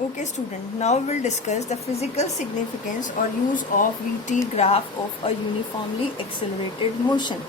Okay student, now we'll discuss the physical significance or use of VT graph of a uniformly accelerated motion.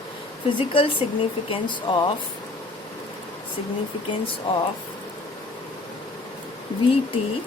Physical significance of VT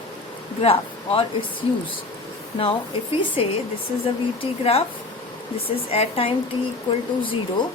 graph or its use. Now if we say this is a VT graph, this is at time t equal to 0,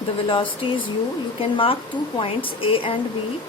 the velocity is u. You can mark 2 points A and B.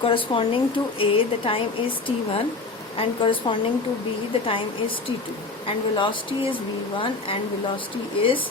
Corresponding to A, the time is t1, and corresponding to B, the time is t2, and velocity is v1 and velocity is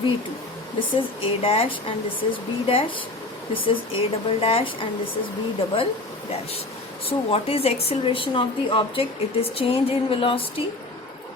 v2. This is A dash and this is B dash. This is A double dash and this is B double dash. So what is acceleration of the object? It is change in velocity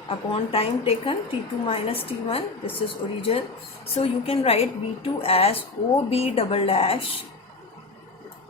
upon time taken, t2 minus t1. This is origin. So you can write v2 as OB double dash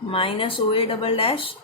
minus OA double dash.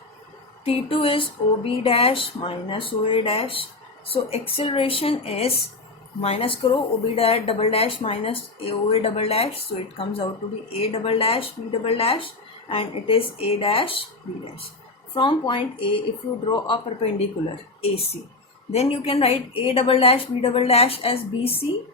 T2 is OB dash minus OA dash. So acceleration is minus karo OB dash double dash minus OA double dash. So it comes out to be A double dash B double dash and it is A dash B dash. From point A, if you draw a perpendicular AC, then you can write A double dash B double dash as BC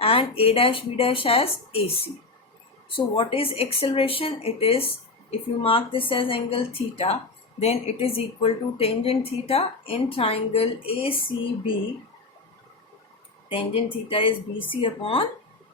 and A dash B dash as AC. So what is acceleration? It is, if you mark this as angle theta, then it is equal to tangent theta in triangle ACB. Tangent theta is BC upon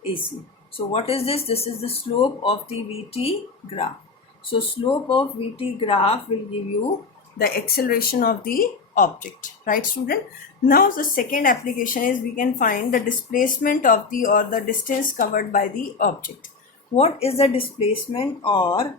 AC. So what is this? This is the slope of the VT graph. So slope of VT graph will give you the acceleration of the object, right student? Now the second application is we can find the displacement of the or the distance covered by the object. What is the displacement? Or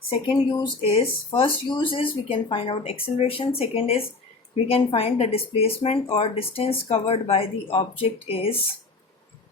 second use is, first use is we can find out acceleration, second is we can find the displacement or distance covered by the object is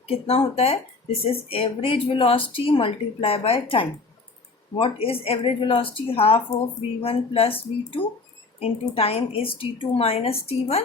कितना होता है? This is average velocity multiplied by time. What is average velocity? Half of v1 plus v2 into time is t2 minus t1.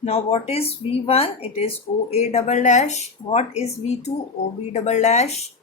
Now what is v1? It is OA double dash. What is v2? OB double dash.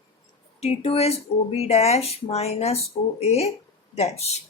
T2 is OB dash minus OA dash.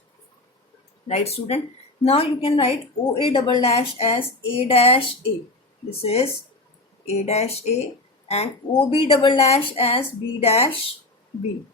Right student? Now you can write OA double dash as A dash A. This is A dash A and OB double dash as B dash B.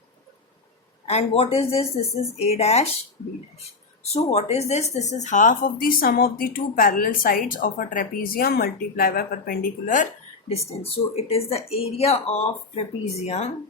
And what is this? This is A dash B dash. So what is this? This is half of the sum of the two parallel sides of a trapezium multiplied by perpendicular distance. So it is the area of trapezium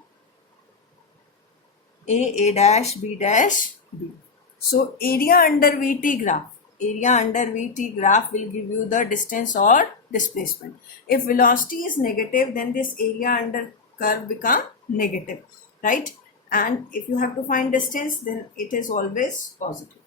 A dash B dash B. So area under VT graph will give you the distance or displacement. If velocity is negative, then this area under curve become negative, right? And if you have to find distance, then it is always positive.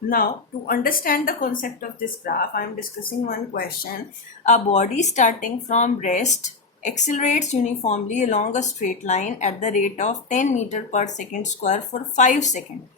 Now, to understand the concept of this graph, I am discussing one question. A body starting from rest accelerates uniformly along a straight line at the rate of 10 meter per second square for 5 seconds.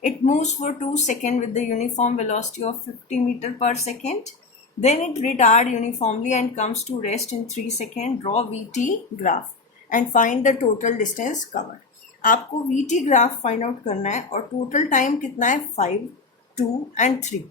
It moves for 2 seconds with the uniform velocity of 50 meter per second. Then it retards uniformly and comes to rest in 3 seconds. Draw VT graph and find the total distance covered. आपको VT graph find out करना है और total time कितना है? 5, 2 and 3.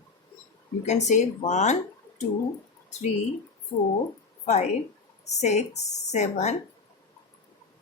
You can say 1, 2, 3, 4, 5, 6, 7,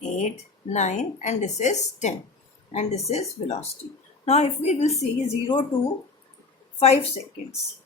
8, 9 and this is 10 and this is velocity. Now if we will see 0 to 5 seconds,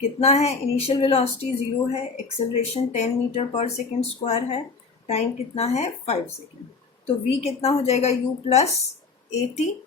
कितना है? Initial velocity 0 है, acceleration 10 metre per second square है, time कितना है? 5 सेकेंड. तो v कितना हो जाएगा? u plus 80.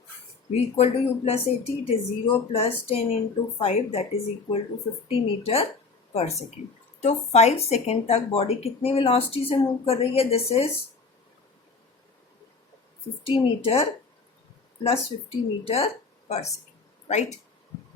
v equal to u plus 80. It is 0 plus 10 into 5 that is equal to 50 metre per second. तो 5 सेकेंड तक बॉडी कितनी वेलोसिटी से मूव कर रही है? This is 50 meter plus 50 metre per second, right?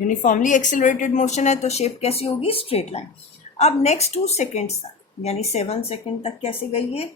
Uniformly accelerated motion है तो shape कैसी होगी? Straight line. अब नेक्स्ट 2 सेकेंड्स तक यानी 7 सेकेंड तक कैसे गई है?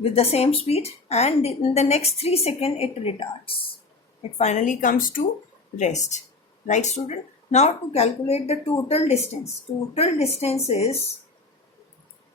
with the same speed, and in the next 3 seconds it retards. It finally comes to rest, right student? Now to calculate the total distance is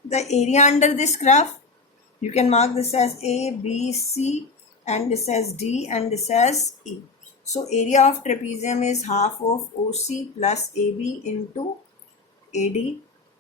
the area under this graph. You can mark this as A, B, C and this as D and this as E. So area of trapezium is half of OC plus AB into AD,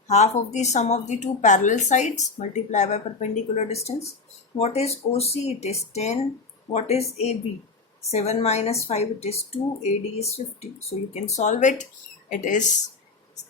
half of the sum of the two parallel sides multiplied by perpendicular distance. What is OC? It is 10. What is AB? 7 minus 5, it is 2. AD is 50. So you can solve it. It is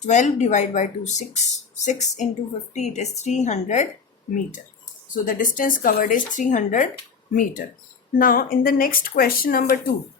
12 divided by 2, 6. 6 into 50, it is 300 meter. So the distance covered is 300 meter. Now in the next question number 2.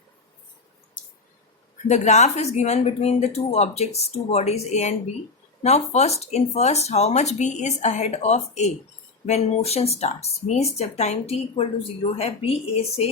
The graph is given between the two objects, two bodies A and B. Now first, how much B is ahead of A when motion starts? Means जब time t equal to 0 है, B A से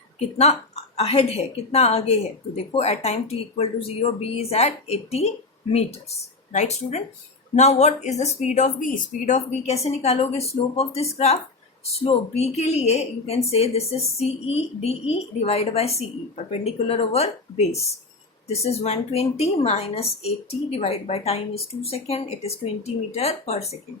कितना ahead है, कितना आगे है? तो देखो at time t equal to 0, B is at 80 meters. Right student? Now what is the speed of B? Speed of B कैसे निकालोगे? Slope of this graph. Slope B के लिए you can say this is CE DE divided by CE, perpendicular over base. This is 120 minus 80 divided by time is 2 seconds. It is 20 meter per second.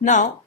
Now,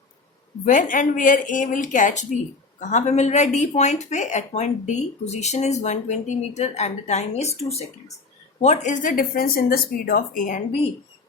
when and where A will catch B? कहाँ पे मिल रहा है? D point पे. At point D, position is 120 meter and the time is 2 seconds. What is the difference in the speed of A and B?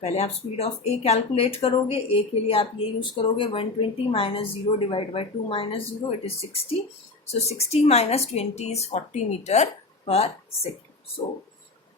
पहले आप speed of A calculate करोगे. A के लिए आप ये use करोगे 120 minus 0 divided by 2 minus 0. It is 60. So 60 minus 20 is 40 meter per second. So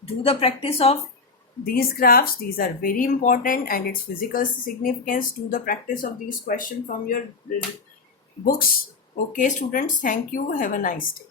do the practice of these graphs. These are very important and its physical significance. Do the practice of these questions from your books. Okay students, thank you. Have a nice day.